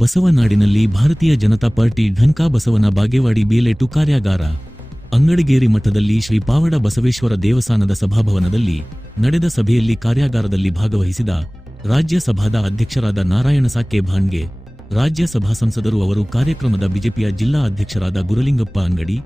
ಬಸವನಾಡಿನಲ್ಲಿ ಭಾರತೀಯ ಜನತಾ ಪಾರ್ಟಿ ಢಂಕಾ ಬಸವನ ಬಾಗೇವಾಡಿ ಬೇಲೆಟು ಕಾರ್ಯಾಗಾರ ಅಂಗಡಿಗೇರಿ ಮಠದಲ್ಲಿ ಶ್ರೀ ಪಾವಡ ಬಸವೇಶ್ವರ ದೇವಸ್ಥಾನದ ಸಭಾಭವನದಲ್ಲಿ ನಡೆದ ಸಭೆಯಲ್ಲಿ ಕಾರ್ಯಾಗಾರದಲ್ಲಿ ಭಾಗವಹಿಸಿದ ರಾಜ್ಯಸಭಾದ ಅಧ್ಯಕ್ಷರಾದ ನಾರಾಯಣ ಸಾಕೆ ಭಾಂಡ್ಗೆ, ರಾಜ್ಯಸಭಾ ಸಂಸದರು ಅವರು ಕಾರ್ಯಕ್ರಮದ ಬಿಜೆಪಿಯ ಜಿಲ್ಲಾ ಅಧ್ಯಕ್ಷರಾದ ಗುರುಲಿಂಗಪ್ಪ ಅಂಗಡಿ,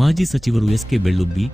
ಮಾಜಿ ಸಚಿವರು ಎಸ್ಕೆ ಬೆಳ್ಳುಬ್ಬಿ,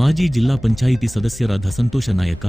ಮಾಜಿ ಜಿಲ್ಲಾ ಪಂಚಾಯಿತಿ ಸದಸ್ಯರಾದ ಸಂತೋಷ ನಾಯಕ,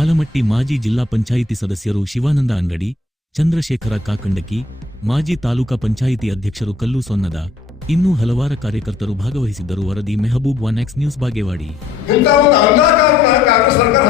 ಆಲಮಟ್ಟಿ ಮಾಜಿ ಜಿಲ್ಲಾ ಪಂಚಾಯಿತಿ ಸದಸ್ಯರು ಶಿವಾನಂದ ಅಂಗಡಿ, ಚಂದ್ರಶೇಖರ ಕಾಕಂಡಕಿ, ಮಾಜಿ ತಾಲೂಕಾ ಪಂಚಾಯಿತಿ ಅಧ್ಯಕ್ಷರು ಕಲ್ಲು ಸೊನ್ನದ, ಇನ್ನೂ ಹಲವಾರು ಕಾರ್ಯಕರ್ತರು ಭಾಗವಹಿಸಿದ್ದರು. ವರದಿ ಮೆಹಬೂಬ್ 1X ನ್ಯೂಸ್ ಬಾಗೇವಾಡಿ. ಕಾಂಗ್ರೆಸ್ ಸರ್ಕಾರ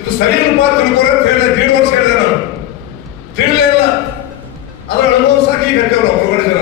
ಇದು ಸರಿ ದೀಡ್ ವರ್ಷ ಹೇಳಿದೆ ನಾನು ತಿಳಿಲೇ ಇಲ್ಲ. ಅದರ ಅನುಭವ ಸಾಕಿ ಈಗ ಕಟ್ಟೇವ್ ನಾವು ಹೊರಗಡೆ ಜನ.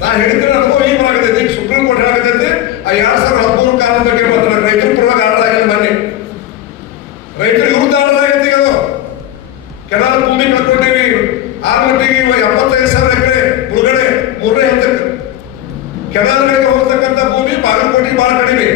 ನಾ ಹೇಳಿದ್ರೆ ಅನುಭವ ಈಗ ಬರಾಗತೈತಿ. ಈಗ ಸುಪ್ರೀಂ ಕೋರ್ಟ್ ಹೇಳಾಗತೈತಿ ಆ 2013 ಕಾನೂನು ಬಗ್ಗೆ ಮಾತ್ರ ರೈತರ ಪರವಾಗಿ ಆರ್ಡರ್ ಆಗಿಲ್ಲ. ಮೊನ್ನೆ ರೈತರ ವಿರುದ್ಧ ಆರ್ಡರ್ ಆಗೈತಿ. ಈಗ ಅದು ಕೆನಾಲ್ ಭೂಮಿ ಕಳ್ಕೊಂಡಿವಿ. ಆ ಮಟ್ಟಿಗೆ 75,000 ಎಕರೆ ಮುಳುಗಡೆ 3ನೇ ಹಂತಕ್ಕೆ ಕೆನಾಲ್ಗಳಿಗೆ ಹೋಗ್ತಕ್ಕಂಥ ಭೂಮಿ ಬಾಗಲಕೋಟೆಗೆ ಬಹಳ ಕಡಿಮೆ.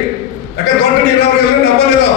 ಯಾಕೆ ದೊಡ್ಡ ನೀರಾವರಿ ನಮ್ಮಲ್ಲಿದಾವ.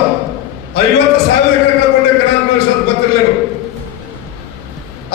50,000 ಎಕರೆ ಕಳ್ಕೊಂಡೆ ಕೆನಾಲ್ ಭವಿಷ್ಯದ ಗೊತ್ತಿರಲಿಲ್ಲ.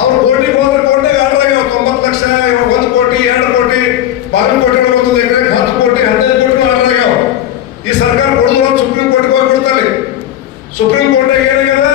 ಅವ್ರು ಕೋಟಿಗೆ ಹೋದ್ರೆ ಕೋಟೆಗೆ ಆರ್ಡರ್ ಆಗ್ಯಾವ. 90 ಲಕ್ಷ, 1 ಕೋಟಿ, 2 ಕೋಟಿ, ಬಾಗಲಕೋಟೆ 1 ಎಕರೆ 10 ಕೋಟಿ, 15 ಕೋಟಿ ಆರ್ಡರ್ ಆಗ್ಯಾವ. ಈ ಸರ್ಕಾರ ಕೊಡುವ ಸುಪ್ರೀಂ ಕೋರ್ಟ್ಗೆ ಹೋಗಿ ಬಿಡ್ತಾರೆ. ಸುಪ್ರೀಂ ಕೋರ್ಟ್ಗೆ ಏನಾಗ್ಯದ,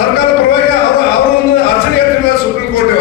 ಸರ್ಕಾರ ಪರವಾಗಿ ಅವರೊಂದು ಅರ್ಚನೆ ಎತ್ತಿಲ್ಲ ಸುಪ್ರೀಂ ಕೋರ್ಟ್.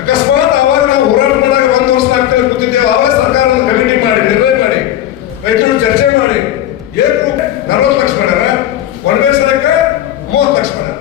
ಅಕಸ್ಮಾತ್ ಅವಾಗ ನಾವು ಹೋರಾಟ ಮಾಡಿದಾಗ 1 ವರ್ಷ ಆಗ್ತೇವೆ ಕೂತಿದ್ದೇವೆ. ಅವಾಗ ಸರ್ಕಾರ ಒಂದು ಕಮಿಟಿ ಮಾಡಿ ನಿರ್ಣಯ ಮಾಡಿ ರೈತರು ಚರ್ಚೆ ಮಾಡಿ 40 ಲಕ್ಷ ಮಾಡ್ಯಾರ. ಒಂದೇ ಸಲಕ್ಕೆ 30 ಲಕ್ಷ ಮಾಡ್ಯಾರ.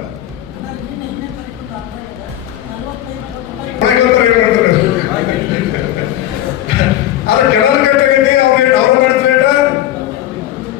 ಆದ್ರೆ ಕೆನಾಲ್ ಕಟ್ಟಗೈತಿ ಅವ್ರು ಮಾಡಿದ ರೇಟ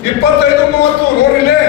25-30. ನೋಡ್ರಿಲ್ಲೇ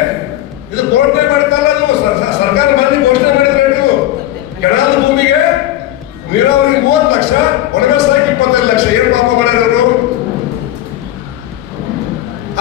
ಇದು ಘೋಷಣೆ ಮಾಡ್ತಲ್ಲ. ಅದು ಸರ್ಕಾರ ಮಂದಿ ಘೋಷಣೆ ಮಾಡಿದ ರೇಟ್. ಇದು ಕೆನಾಲ್ ಭೂಮಿಗೆ ನೀರಾವರಿಗೆ 30 ಲಕ್ಷ, ಒಣಬೇಸಾಯಕ್ಕೆ 25 ಲಕ್ಷ. ಏನ್ ಪಾಪ ಮಾಡ್ಯಾರ.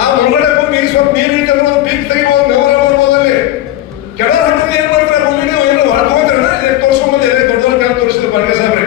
ಆ ಮುಳುಗಡೆ ಭೂಮಿ ಸ್ವಲ್ಪ ನೀರು ಇಟ್ಟು ಪೀಕ್ ತೆಗಿಬಹುದು, ವ್ಯವಹಾರ ಮಾಡ್ಬೋದಲ್ಲಿ. ಕೆನಾಲ್ ಹಟ್ಟಿಗೆ ಏನ್ ಮಾಡ್ತಾರೆ ಭೂಮಿ ನೀವು ಏನು ಹೊಡ್ಕೋದ್ರೆ ತೋರಿಸ್ಕೊಂಬಂದು ದೊಡ್ಡ ದೊಡ್ಡ ಕೆಲ ತೋರಿಸಿದ್ರು ಬರ್ಗೆ ಸಾಹೇಬ್ರಿ.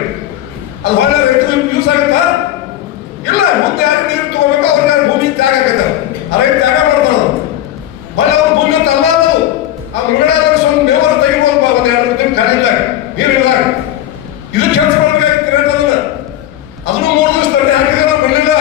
ಅದು ಹೊಳೆ ರೈತರಿಗೆ ಯೂಸ್ ಆಗುತ್ತಾ ಇಲ್ಲ. ಮುಂದೆ ಯಾರು ನೀರು ತಗೋಬೇಕು ಅವ್ರಿಗೆ ಯಾರು ಭೂಮಿ ತ್ಯಾಗ ಆಗತ್ತೆ. ಆ ರೈತ ತ್ಯಾಗ ಮಾಡ್ತಾರ. ಹೊಳೆ ಅವ್ರ ಭೂಮಿ ಅಂತ ಅಲ್ಲ ಅದು. ಆ ಮುಳುಗಡೆ ಆದ್ರೆ ಸ್ವಲ್ಪ ವ್ಯವಹಾರ ತೆಗಿಬಹುದು. 1-2 ದಿನ ಖಾಲಿಲ್ಲ, ನೀರು ಇಲ್ಲ. ಇದು ಕೆಲಸ ಮಾಡ್ಬೇಕಾಗಿತ್ತು ರೇಟ್. ಅದನ್ನು 3 ದಿವಸ ಧರಣಿ ಹಾಕಿದ್ರೆ ಬರಲಿಲ್ಲ.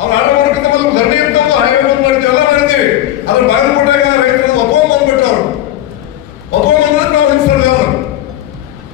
ಅವ್ರು ಆಟ ಮಾಡೋಕ್ಕಿಂತ ಮೊದಲು ಧರಣಿ ಇರ್ತವು, ಹೈವೇ ಬಂದ್ ಮಾಡ್ತೀವಿ, ಎಲ್ಲ ಮಾಡಿದ್ದೀವಿ. ಅದ್ರ ಬಾಗಲಕೋಟೆಗೆ ರೈತರು ಒಪ್ಕೊಂಡ್ಬಂದ್ಬಿಟ್ಟು ಅವ್ರು ಒಪ್ಕೊಂಡ್ಬಂದ್ರೆ ನಾವು ಹಿಂಸರ್ಲಿ ಅವ್ರು.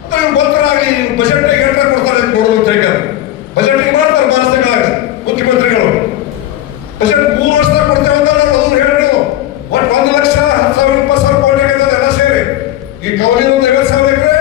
ಅಂದ್ರೆ ಇವ್ರು ಗೊತ್ತರಾಗಿ ಬಜೆಟ್ಗೆ ಎಂಟ್ರ ಕೊಡ್ತಾರೆ ಕೊಡೋದು ಅಂತ ಹೇಳಿ ಬಜೆಟ್ಗೆ ಮಾಡ್ತಾರೆ. ಭಾರತಗಳಾಗ ಮುಖ್ಯಮಂತ್ರಿಗಳು ಬಜೆಟ್ 3 ವರ್ಷದಾಗ ಕೊಡ್ತೇವೆ ಅಂತ ಅದನ್ನು ಹೇಳಿ ಒಟ್ಟು 1,10,000, 20,000 ಕೋಟಿ ಆಗೈತೆ ಎಲ್ಲ ಸೇರಿ. ಈ ಕೌಲಿನ 50,000 ಎಕರೆ,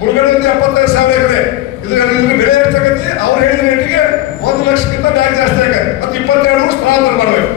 ಮುಳುಗಡೆಯಿಂದ 75,000 ಎಕರೆ. ಇದ್ರ ಬೆಲೆ ಇರ್ತಕ್ಕಂಥ ಅವ್ರು ಹೇಳಿದ ರೇಟಿಗೆ 1 ಲಕ್ಷಕ್ಕಿಂತ ಬ್ಯಾಗ್ ಜಾಸ್ತಿ ಆಗತ್ತೆ. ಮತ್ತು 22 ವರ್ಷ ಸ್ಥಳಾಂತರ ಮಾಡಬೇಕು.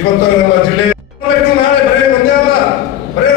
ಇವತ್ತು ನಮ್ಮ ಜಿಲ್ಲೆ ನಾಳೆ ಬರೀ ಒಂದೇ ಅಲ್ಲ, ಬರೀ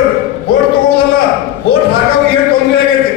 ವೋಟ್ ತಗೋದಲ್ಲ, ವೋಟ್ ಹಾಕೋಕೆ ಏನು ತೊಂದರೆ ಆಗೈತಿ.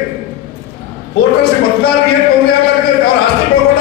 ವೋಟರ್ಸ್ ಮತದಾರರಿಗೆ ಏನು ತೊಂದರೆ ಆಗ್ಲಾಗೈತಿ. ಅವ್ರ ಆಸ್ತಿ ಕಳ್ಕೊಂಡ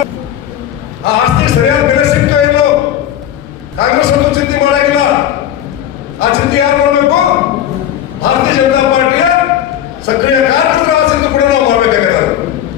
ಆ ಆಸ್ತಿ ಸರಿಯಾದ ಬೆಲೆ ಸಿಗ್ತಾ ಇಲ್ಲೋ ಕಾಂಗ್ರೆಸ್ ಅಂತೂ ಚಿಂತೆ ಮಾಡಾಗಿಲ್ಲ. ಆ ಚಿಂತೆ ಯಾರು ಮಾಡಬೇಕು? ಭಾರತೀಯ ಜನತಾ ಪಾರ್ಟಿಯ ಸಕ್ರಿಯ ಕಾರ್ಯಕರ್ತರ ಆ ಚಿಂತೆ ಕೂಡ ನಾವು ಮಾಡ್ಬೇಕಾಗತ್ತೆ.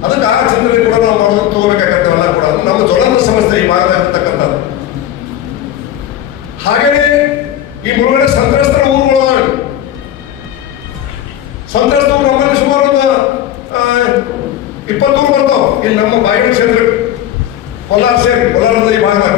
ಅದಕ್ಕೆ ಆ ಚಿಂತನೆ ಕೂಡ ನಾವು ಮಾಡೋದು ತಗೋಬೇಕಾಗತ್ತವೆಲ್ಲ ಕೂಡ. ಅದು ನಮ್ಮ ಜ್ವಲಂತ ಸಮಸ್ಯೆ ಈ ಭಾಗದಾಗಿರ್ತಕ್ಕಂಥದ್ದು. ಹಾಗೆಯೇ ಈ ಮುಳುಗಡೆ ಸಂತ್ರಸ್ತರ ಊರುಗಳು ಸಂತ್ರಸ್ತ ನಮ್ಮಲ್ಲಿ ಸುಮಾರು ಒಂದು 20 ಊರು ಬರ್ತಾವ. ಇಲ್ಲಿ ನಮ್ಮ ಬಾಗೇವಾಡಿ ಕ್ಷೇತ್ರ, ಕೋಲಾರ ಸೇರಿ ಕೋಲಾರದ ಈ ಭಾಗದಾಗ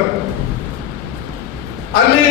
ಅಲ್ಲಿ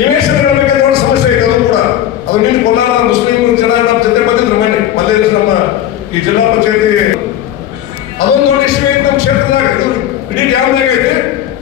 ನಿವೇಶನಗಳ ಬಗ್ಗೆ ದೊಡ್ಡ ಸಮಸ್ಯೆ ಇದೆ. ಅದು ಕೂಡ ಅದು ನಿನ್ನ ಕೋಲಾರ ಮುಸ್ಲಿಂ ಜನ ನಮ್ಮ ಜೊತೆ ಬಂದಿದ್ರು ಮಲ್ಲೇಶ್ ನಮ್ಮ ಈ ಜಿಲ್ಲಾ ಪಂಚಾಯತಿ. ಅದೊಂದು ದೊಡ್ಡ ಇಶ್ಯೂ ಐತಿ ನಮ್ಮ ಕ್ಷೇತ್ರದಾಗ. ಇದು ಇಡೀ ಡ್ಯಾಮ್ನಾಗ ಐತಿ.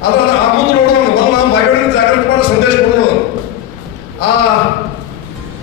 ಅದು ಆ ಮುಂದೆ ನೋಡೋದು ಮೊದಲು ನಾವು ಬಾಗೇವಾಡಿ ಜಾಗೃತಿ ಮಾಡೋ ಸಂದೇಶ ಕೊಡೋದು. ಆ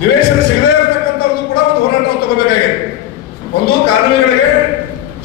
ನಿವೇಶನ ಸಿಗದೇ ಇರತಕ್ಕಂಥವ್ರದ್ದು ಕೂಡ ಒಂದು ಹೋರಾಟ ತಗೋಬೇಕಾಗಿದೆ. ಒಂದು ಕಾನೂನುಗಳಿಗೆ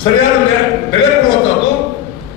ಸರಿಯಾದ ಬೆಲೆ ಕೊಡುವಂಥದ್ದು,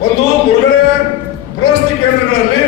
ಒಂದು ಮುಳುಗಡೆ ಪ್ರವಾಸಿ ಕೇಂದ್ರಗಳಲ್ಲಿ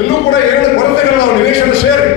ಇನ್ನೂ ಕೂಡ 2 ಕೊರತೆಗಳು ನಾವು ನಿವೇಶನ ಸೇರಿ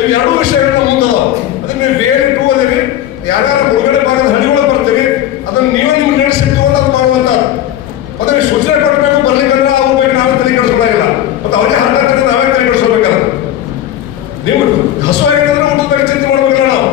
ಇವು 2 ವಿಷಯಗಳನ್ನ ಮುಂದದಾವ. ಅದಕ್ಕೆ ನೀವು ಬೇರೆ 2 ಅದೇವಿ ಯಾರ್ಯಾರ ಮುಳುಗಡೆ ಭಾಗದ ಹಳ್ಳಿಗಳು ಬರ್ತೀವಿ ಅದನ್ನು ನೀವೇ ನಿಮ್ಗೆ ನೀಡಿಸಿಟ್ಟು ಅದು ಮಾಡುವಂಥದ್ದು. ಮತ್ತೆ ನೀವು ಸೂಚನೆ ಕೊಡಬೇಕು ಬರ್ಲಿಕ್ಕಂದ್ರೆ ಅವ್ರ ಬಗ್ಗೆ ನಾವೇ ತಲೆ ಕೆಡಿಸ್ಕೊಳಾಗಿಲ್ಲ. ಮತ್ತು ಅವ್ರಿಗೆ ಹರಟಾದ್ರೆ ನಾವೇ ತಲೆ ಕೆಡಿಸ್ಕೊಳ್ಬೇಕಲ್ಲ. ನೀವು ಹಸು ಆಗಿದ್ರೆ ಊಟದ ಬಗ್ಗೆ ಚಿಂತೆ ಮಾಡ್ಬೇಕಲ್ಲ. ನಾವು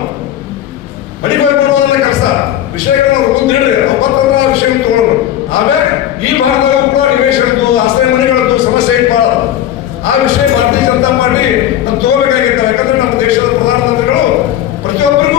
ಮನೆ ಬಗ್ಗೆ ಮಾಡೋದಲ್ಲ ಕೆಲಸ. ವಿಷಯಗಳನ್ನ ಮುಂದಿಡ್ರಿ. ಅವತ್ತಂದ್ರೆ ಆ ವಿಷಯ ತಗೊಳ್ಳೋಣ. ಆಮೇಲೆ ಈ ಭಾಗದಾಗ ಕೂಡ ನಿವೇಶನದ್ದು ಆಶ್ರಯ ಮನೆಗಳದ್ದು ಸಮಸ್ಯೆ ಐತೆ ಭಾಳ. ಆ ವಿಷಯ ಭಾರತೀಯ ಜನತಾ ಪಾರ್ಟಿ ನಾವು ತಗೋಬೇಕಾಗಿತ್ತು. ಯಾಕಂದ್ರೆ ನಮ್ಮ ದೇಶದ ಪ್ರಧಾನಮಂತ್ರಿಗಳು ಪ್ರತಿಯೊಬ್ಬರಿಗೂ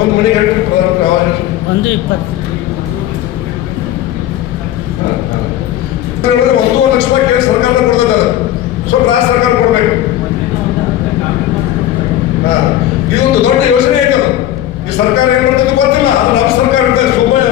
ಒಂದು ಮನೆಗೆ ಎಷ್ಟು ಪ್ರಧಾನಮಂತ್ರಿ ಆವಾಸ್ ಯೋಜನೆ? 1.20 ಲಕ್ಷ ರೂಪಾಯಿ ಕೇಳಿ ಸರ್ಕಾರದ ಕೊಡ್ತದೆ. ಅದು ಸ್ವಲ್ಪ ರಾಜ್ಯ ಸರ್ಕಾರ ಕೊಡ್ಬೇಕು. ಇದೊಂದು ದೊಡ್ಡ ಯೋಜನೆ ಐತೆ. ಅದು ಈ ಸರ್ಕಾರ ಏನ್ ಮಾಡ್ತಿದ್ದು ಗೊತ್ತಿಲ್ಲ. ಅದು ನಮ್ಮ ಸರ್ಕಾರ ಇರ್ತದೆ.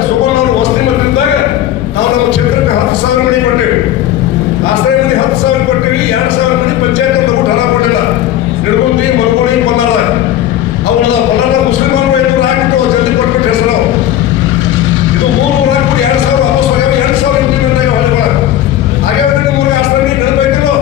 ಸುಬ್ಬಣ್ಣ ಅವರು ವಸತಿ ಮಂತ್ರಿದ್ದಾಗ ನಾವು ನಮ್ಮ ಕ್ಷೇತ್ರಕ್ಕೆ 10,000 ಮನೆ ಕೊಟ್ಟೇವಿ. ಆಶ್ರಯ ಮನೆ 10,000 ಕೊಟ್ಟಿವಿ. 2,000 ಮನೆ ಪಂಚಾಯತ್ ಊಟ ಹಣ ಕೊಡಲಿಲ್ಲ. ನಿಡ್ಗುಂದಿ ಮಲ್ಗೋಳಿ ಕೊಲ್ಲಾರ ಅವಳ ಕೊಲ್ಲಾರ ಮುಸ್ಲಿಂ ಅವರು 500 ಹಾಕಿಬಿಟ್ಟು ಜಲ್ದಿ ಕೊಟ್ಬಿಟ್ಟು ಹೆಸರು. ಇದು 300 ಹಾಕ್ಬಿಟ್ಟು 2,000 ವಾಪಸ್ ಹೋಗ್ಯಾವ. 2,000 ಇಂಪ್ಲಿಮೆಂಟ್ ಆಗ್ಯಾವ ಹಳ್ಳಿಗಳ. ಹಾಗೆ 3 ಆಶ್ರಯ ಮನೆ ನೆನಪೈತಿಲ್ಲೋ?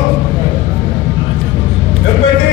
ನೆನಪೈತಿ?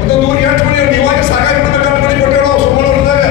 ಒಂದೊಂದು ಊರಿಗೆ 8 ಮನೆ ನೀವಾಗಿ ಸಾಕಾಗಿಬಿಟ್ಟು 8 ಮನೆ ಕೊಟ್ಟೇವ ನಾವು ಸುಮ್ಮನಿದ್ದಾಗ.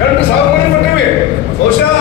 2,000 ಮನೆ ಕೊಟ್ಟೇವಿ. ಬಹುಶಃ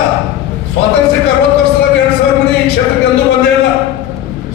ಸ್ವಾತಂತ್ರ್ಯಕ್ಕೆ 60 ವರ್ಷದಾಗ 2,000 ಮನೆ ಈ ಕ್ಷೇತ್ರಕ್ಕೆ ಎಂದೂ ಬಂದೇ ಇಲ್ಲ.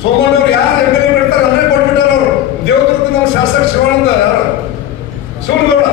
ಸೋಮಣ್ಣವ್ರು ಯಾರು MLA ಬಿಡ್ತಾರೆ ಅಲ್ಲೇ ಕೊಟ್ಬಿಟ್ಟಾರ ಅವರು. ದೇವದುರ್ಗದ ನಮ್ಮ ಶಾಸಕ ಶಿವಾನಂದ ಯಾರು ಶಿವನಗೌಡ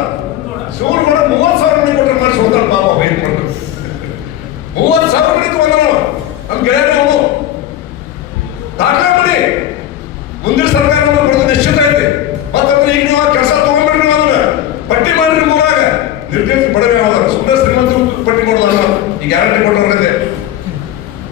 30,000 ಮನೆ ಕೊಟ್ಟರೆ ಮಾಡಿ ಸೋತಾರ ಪಾಪ. ವೇಟ್ ಮಾಡ್ತಾರೆ 30,000 ಮನೆ ತಗೊಂಡ ನಮ್ಮ ಗೆಳೆಯರ ಅವನು ದಾಖಲೆ ಮಾಡಿ ಮುಂದಿನ ಸರ್ಕಾರ ಬರೋದು ನಿಶ್ಚಿತ ಐತಿ. ಮತ್ತಂದ್ರೆ ಈಗ ನೀವು ಕೆಲಸ ತಗೊಂಡ್ರಿ, ನೀವು ಅದನ್ನ ಪಟ್ಟಿ ಮಾಡ್ರಿ. ಮೂರಾಗ ನಿರ್ದೇಶ ಬಡವೆ ಯಾವ್ದಾರ ಸುಮ್ಮನೆ ಶ್ರೀಮಂತರು ಪಟ್ಟಿ ಮಾಡೋದಲ್ಲ. ಈ ಗ್ಯಾರಂಟಿ ಕೊಟ್ಟವ್ರಿಗೆ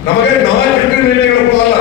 ನಮಗೆ ನಾವೇ ಕಿರಿಕಿರಿ ನಿರ್ಣಯಗಳು ಕೊಡಲ್ಲ.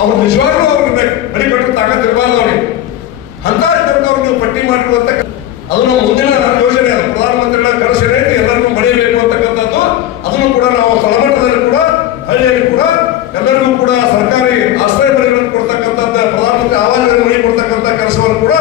ಅವ್ರು ನಿಜವಾಗ್ಲೂ ಅವ್ರಿಗೆ ಮನೆ ಕಟ್ಟೋ ತಾಕತ್ ಇರಬಾರ್ದು. ಅವ್ರಿಗೆ ಅಂತ ಇದ್ದವ್ರು ನೀವು ಪಟ್ಟಿ ಮಾಡಿರುವಂತ ಅದು ನಮ್ಮ ಮುಂದಿನ ಯೋಜನೆ. ಅದು ಪ್ರಧಾನಮಂತ್ರಿಗಳ ಕನಸಿನ ಎಲ್ಲರಿಗೂ ಮಳೆಯಬೇಕು ಅಂತಕ್ಕಂಥದ್ದು. ಅದನ್ನು ಕೂಡ ನಾವು ತಳಮಟ್ಟದಲ್ಲಿ ಕೂಡ ಹಳ್ಳಿಯಲ್ಲಿ ಕೂಡ ಎಲ್ಲರಿಗೂ ಕೂಡ ಸರ್ಕಾರಿ ಆಶ್ರಯ ಮನೆಗಳನ್ನು ಕೊಡ್ತಕ್ಕಂಥದ್ದು, ಪ್ರಧಾನಮಂತ್ರಿ ಆವಾಸ್ ಮನೆ ಕೊಡ್ತಕ್ಕಂಥ ಕೆಲಸವನ್ನು ಕೂಡ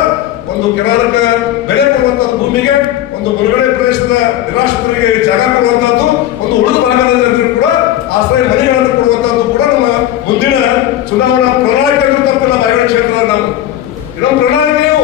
ಒಂದು ಕೆನಾಲಕ್ಕೆ ಬೆಲೆ ಕೊಡುವಂಥದ್ದು, ಭೂಮಿಗೆ ಒಂದು ಮುಳುಗಡೆ ಪ್ರದೇಶದ ನಿರಾಶ್ರಿತರಿಗೆ ಜಾಗ ಕೊಡುವಂಥದ್ದು, ಒಂದು ಉಳಿದ ಭಾಗದಲ್ಲಿ ಕೂಡ ಆಶ್ರಯ ಮನೆಗಳನ್ನು ಕೊಡುವಂಥದ್ದು ಕೂಡ ನಮ್ಮ ಮುಂದಿನ ಚುನಾವಣಾ ಪ್ರಣಾಳಿಕೆ ತಪ್ಪಿಲ್ಲ. ಬಾಗೇವಾಡಿ ಕ್ಷೇತ್ರದ ನಾವು ಇನ್ನೊಂದು ಪ್ರಣಾಳಿಕೆಯು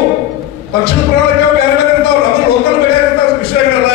ಪಕ್ಷದ ಪ್ರಣಾಳಿಕೆ ಬೇರೆ ಬೇರೆ ಇರ್ತಾವ್ರು. ನಮ್ಮ ಲೋಕಲ್ ಬೇರೆ ಇರ್ತಾವ ವಿಷಯಗಳೆಲ್ಲ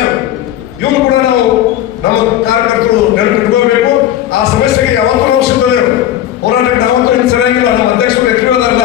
ಇವು ಕೂಡ ನಾವು ನಮ್ಮ ಕಾರ್ಯಕರ್ತರು ನೆನಪಿಟ್ಕೋಬೇಕು. ಆ ಸಮಸ್ಯೆಗೆ ಯಾವತ್ತೂ ನಾವು ಸಿಗ್ತದೆ. ಹೋರಾಟಕ್ಕೆ ನಾವಂತೂ ಇನ್ನು ಸರಿಯಾಗಿಲ್ಲ. ನಮ್ಮ ಅಧ್ಯಕ್ಷರು ಎತ್ತಿರೋದಲ್ಲ.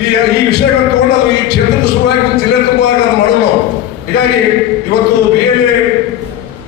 ಈ ವಿಷಯಗಳನ್ನು ತಗೊಂಡು ಅದು ಈ ಕ್ಷೇತ್ರದ ಶುರುವಾಗಿ ಒಂದು ಜಿಲ್ಲೆ ತುಂಬುವಾಗ ಅದು ಮಾಡೋದು ನಾವು. ಹೀಗಾಗಿ ಇವತ್ತು BLA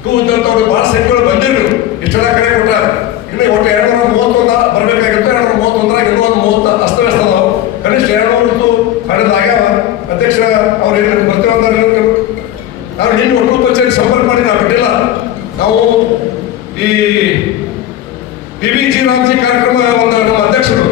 2 ಇದ್ದಂಥವ್ರು ಭಾಳ ಸಂಖ್ಯೆಗಳು ಬಂದಿದ್ರು. ಇಷ್ಟೆಲ್ಲ ಕಡೆ ಕೊಟ್ಟಾರ. ಇನ್ನು ಒಟ್ಟು 231 ಬರಬೇಕಾಗಿತ್ತು. 231 ಇನ್ನೂ ಒಂದು 30 ಅಸ್ತವ್ಯಸ್ತ ಅದಾವ. ಕನಿಷ್ಠ 200 ಕಳೆದ ಆಗ್ಯಾವ. ಅಧ್ಯಕ್ಷ ಅವ್ರು ಏನು ಬರ್ತೀವಂತ ನಾವು ನಿನ್ನ ಒಟ್ಟು ಪಂಚಾಯತ್ ಸಂಪರ್ಕ ಮಾಡಿ ನಾವು ಬಿಟ್ಟಿಲ್ಲ. ನಾವು ಈ BBG ರಾಮ್ಜಿ ಕಾರ್ಯಕ್ರಮ ಒಂದು ನಮ್ಮ ಅಧ್ಯಕ್ಷರು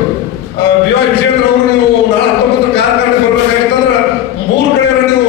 BY ವಿಜೇಂದ್ರ ಅವರು ನೀವು ನಾಳೆ 19 ಕಾರ್ಯಕ್ರಮ ಬರ್ಬೇಕಾಗಿತ್ತಂದ್ರೆ 3 ಕಡೆ ನೀವು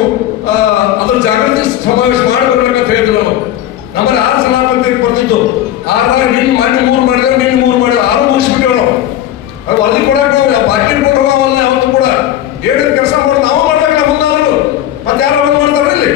ಅದ್ರ ಜಾಗೃತಿ ಸಮಾವೇಶ ಮಾಡಿ ಬರ್ಬೇಕಂತ ಹೇಳಿದ್ರು. ನಾವು ನಮ್ಮಲ್ಲಿ 6 ಸಭಾಪತಿ ಬರ್ತಿದ್ದು. 6 ನಿನ್ನ ಮಾಡಿ 3 ಮಾಡಿದ್ರೆ ನಿನ್ನ 3 ಮಾಡಿದ್ರೆ 6 ಮುಗಿಸ್ಬಿಟ್ಟೇವೆ ನಾವು. ಅದು ವರದಿ ಕೊಡಕ್ಕೆ ನಾವು ಬಾಕಿ ಕೊಟ್ಟು ಹೋಗವಲ್ಲ. ಯಾವತ್ತು ಕೂಡ ಹೇಳಿದ ಕೆಲಸ ಮಾಡಿ ನಾವು ಮಾಡ್ಬೇಕಲ್ಲ ಮುಂದಾದ್ರು. ಮತ್ತೆ ಯಾರು ಬಂದು ಮಾಡ್ತಾರೆ ಇಲ್ಲಿ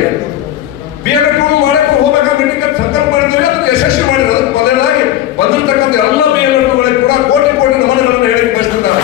BLA 2 ಮಾಡಕ್ಕೆ ಹೋಗ್ಬೇಕಾ ಮೀಟಿಂಗ್ ಅಂತ ಸಂಕಲ್ಪ ಮಾಡಿದ್ರೆ ಅದಕ್ಕೆ ಯಶಸ್ವಿ ಮಾಡಿದ್ರು. ಅದಕ್ಕೆ ಮೊದಲಾಗಿ ಬಂದಿರ್ತಕ್ಕಂಥ ಎಲ್ಲ BLA 2ಗಳಿಗೆ ಕೂಡ ಕೋಟಿ ನಮನಗಳನ್ನು ಹೇಳಿ ಬಯಸ್ತಿದ್ದಾರೆ.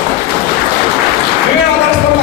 ನೀವೇ ಆಧಾರ ಸ್ತಂಭ,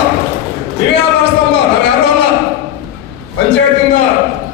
ನೀವೇ ಆಧಾರ ಸ್ತಂಭ. ನಾವು ಯಾರು ಅಲ್ಲ. ಪಂಚಾಯತಿಂದ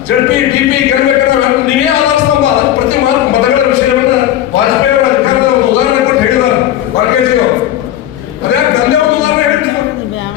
ZP DP ಗೆಲ್ಲಬೇಕಾದ್ರೆ ನೀವೇ ಆಧಾರ ಸ್ತಂಭ. ಅದಕ್ಕೆ ಪ್ರತಿ ಮತಗಳ ವಿಷಯವನ್ನು ವಾಜಪೇಯಿ ಅವರ ಅಧಿಕಾರದ ಒಂದು ಉದಾಹರಣೆ ಕೊಟ್ಟು ಹೇಳಿದ್ದಾರೆ ವಾಲ್ಮೀಕಿ ಅವರು. ಅದೇ ತಂದೆ ಒಂದು ಉದಾಹರಣೆ ಹೇಳಿದ್ರು.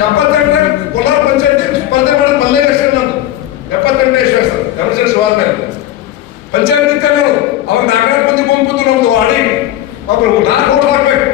78 ಕೋಲಾರ ಪಂಚಾಯತಿ ಸ್ಪರ್ಧೆ ಮಾಡಿದ ಮೊದಲನೇ ಎಲೆಕ್ಷನ್ ನಂದು 78ನೇ ಎಲೆಕ್ಷನ್ ಎಮರ್ಜೆನ್ಸಿ ವಾದ ಮೇಲೆ ಪಂಚಾಯತ್ ನಿಂತೇವೆ. ಅವಾಗ 4 ಮಂದಿ ಗುಂಪು ನಮ್ದು ವಾಡಿ ಒಬ್ರು 4 ವೋಟ್ ಹಾಕ್ಬೇಕು.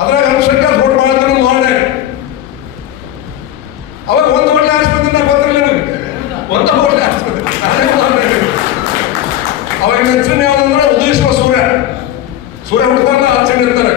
ಅದ್ರಾಗ ಅಲ್ಪಸಂಖ್ಯಾತ ವೋಟ್ ಮಾಡಿದ್ರೆ ಮಾಡೇ ಅವಾಗ 1 ವೋಟ್ ಹಾಕ್ಸ್ಬೇಕು. ನಾ ಗೊತ್ತಿರಲಿಲ್ಲ ನಿಮಗೆ 1 ವೋಟ್ ಹಾಕ್ಸ್ಬೇಕು. ಅವಾಗ ನೆಚ್ಚಿನ ಯಾವ್ದಂದ್ರೆ ಉದಯಿಸುವ ಸೂರ್ಯ ಹುಟ್ಟುಕೊಂಡ ಆಚೆ ಇರ್ತಾರೆ.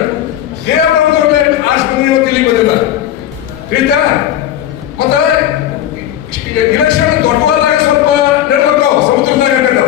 ದೇವರವ್ರೇ ಆಸ್ಪತ್ರೆ ಇವತ್ತು ಇಲ್ಲಿಗೆ ಬಂದಿದ್ದಾರೆ. ರೀತ ಮತ್ತೆ ಇಲೆಕ್ಷನ್ ದೊಡ್ಡವಾದಾಗ ಸ್ವಲ್ಪ ನೆಡ್ಬೇಕು. ಸಮುದ್ರದಾಗ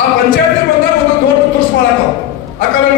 ಆ ಪಂಚಾಯತಿ ಬಂದಾಗ ಒಂದೊಂದು ದೊಡ್ಡ ತುರ್ಸ್ ಮಾಡಾಕವು. ಯಾಕಂದ್ರೆ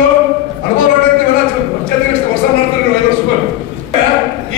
ಅನುಭವ ಇವೆಲ್ಲ ಪಂಚಾಯತಿ ವರ್ಷ ಮಾಡ್ತಾರೆ ನೀವು 5 ವರ್ಷ.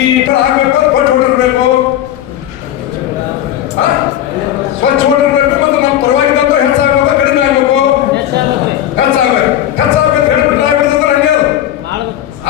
ಈ ತರ ಆಗ್ಬೇಕು. ಕೊಟ್ಟು ಹೊಡಿರ್ಬೇಕು, ಸ್ವಚ್ಛ ಹೊಡಿರ್ಬೇಕು. ಮತ್ತು ನಮ್ಮ ಪರವಾಗಿದ್ದಂತ ಹೆಚ್ಚಾಗಬೇಕು, ಕಡಿಮೆ ಆಗ್ಬೇಕು, ಹೆಚ್ಚಾಗಬೇಕು ಹೇಳ್ಬಿಟ್ಟು ಆಗ್ಬಿಡ್ತಂದ್ರೆ ಹಂಗೆ ಅದು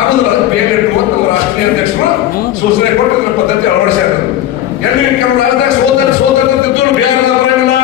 ಆಗುದಿಲ್ಲ. ಅದು BLA 2 ನಮ್ಮ ರಾಷ್ಟ್ರೀಯ ಅಧ್ಯಕ್ಷರು ಸೂಚನೆ ಕೊಟ್ಟು ಇದ್ರ ಪದ್ಧತಿ ಅಳವಡಿಸ್ಯಾರ. ಎಲ್ಲಿ ಕೆಲವು ರಾಜ್ಯದಾಗ ಸೋತಿದ್ದು ಬಿಹಾರದ ಬರಂಗಿಲ್ಲ,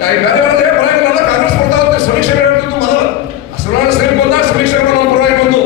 ಬೇರೆ ಬರಂಗಿಲ್ಲ. ಕಾಂಗ್ರೆಸ್ ಬರ್ತಾ ಸಮೀಕ್ಷೆ ಹೇಳ್ತಿದ್ದು ಮೊದಲು ಸುನಾವಣೆ ಸರಿ ಬಂದಾಗ ಸಮೀಕ್ಷೆ ನಮ್ಮ ಪರವಾಗಿ ಬಂದು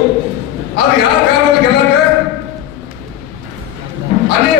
ಅದು ಯಾವ ಕಾರಣದಲ್ಲಿ ಗೆಲ್ಲಕ್ಕೆ ಅಲ್ಲಿ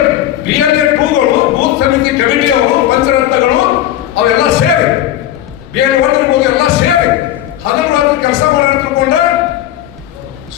BLA 2ಗಳು ಬೂತ್ ಸಮಿತಿ ಕಮಿಟಿ ಅವರು ಪಂಚರತ್ನಗಳು ಅವೆಲ್ಲ ಸೇರಿ BLA 1 ಇರ್ಬೋದು ಎಲ್ಲ ಸೇರಿ ಹಗಲು ರಾತ್ರಿ ಕೆಲಸ ಮಾಡಿ ತಿಳ್ಕೊಂಡ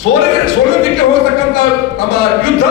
ಸೋಲಿದ್ದಕ್ಕೆ ಹೋಗ್ತಕ್ಕಂಥ ನಮ್ಮ ಯುದ್ಧ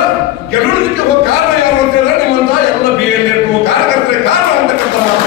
ಗೆಲ್ಲುವುದಕ್ಕೆ ಹೋಗ ಕಾರಣ ಯಾರು ಅಂತ ಹೇಳಿದ್ರೆ ನಿಮ್ಮಂತ ಎಲ್ಲ BLA 2 ಕಾರ್ಯಕರ್ತರೆ ಕಾರಣ ಅಂತಕ್ಕಂಥ ಮಾತು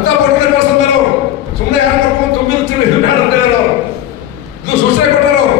ಅಂತ ಕೊಟ್ಟರೆ ಕಳ್ಸಂತಾರ ಅವರು. ಸುಮ್ಮನೆ ಯಾರು ಕರ್ಕೊಂಡು ತುಂಬಿರ್ತೀವಿ ಇದು ಬೇಡ ಅಂತ ಹೇಳೋರು. ಇದು ಸೂಚನೆ ಕೊಟ್ಟರು ಅವರು.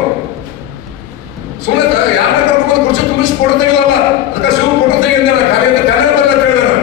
ಸುಮ್ಮನೆ ಯಾರನ್ನ ಕರ್ಕೊಂಡು ಕುರ್ಚಿ ತುಂಬಿಸಿ ಫೋಟೋ ತೆಗೆದಲ್ಲ, ಅದಕ್ಕೆ ಶಿವ ಫೋಟೋ ತೆಗೆದ ಖಾಲಿ ಅಂತ ಖಾಲಿ ಬರಲ್ಲ ಅಂತ ಹೇಳಿದಾರೆ.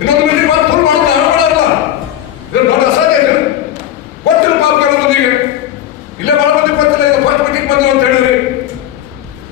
ಇನ್ನೊಂದು ಮೀಟಿಂಗ್ ಮಾಡಿ ಫುಲ್ ಮಾಡೋದು ಹಣ ಮಾಡಲ್ಲ. ಇದು ದೊಡ್ಡ ಅಸಾಧ್ಯ ಇದೆ. ಗೊತ್ತಿಲ್ಲ ಪಾಪ ಕೆಲವು ಮಂದಿಗೆ. ಇಲ್ಲೇ ಭಾಳ ಮಂದಿ ಗೊತ್ತಿಲ್ಲ, ಇದು ಫಸ್ಟ್ ಮೀಟಿಂಗ್ ಬಂದ್ರು ಅಂತ ಹೇಳಿದ್ರಿ.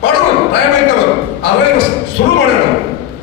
ಮಾಡೋಣ ಟೈಮ್ ಆಯ್ತವ. ಆದ್ರೆ ಶುರು ಮಾಡ್ಯಾರ,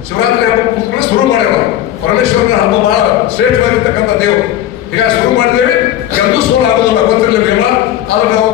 ಶಿವರಾತ್ರಿ ಹಬ್ಬ ಮುಗಿಸ್ಕೊಂಡು ಶುರು ಮಾಡ್ಯಾರ. ಪರಮೇಶ್ವರನ ಹಬ್ಬ ಬಹಳ ಶ್ರೇಷ್ಠವಾಗಿರ್ತಕ್ಕಂಥ ದೇವರು. ಈಗ ಶುರು ಮಾಡಿದ್ದೇವೆ, ಎಲ್ಲೂ ಸೋಲು ಆಗೋದಿಲ್ಲ, ಗೊತ್ತಿರಲಿಲ್ಲ. ಆದ್ರೆ ನಾವು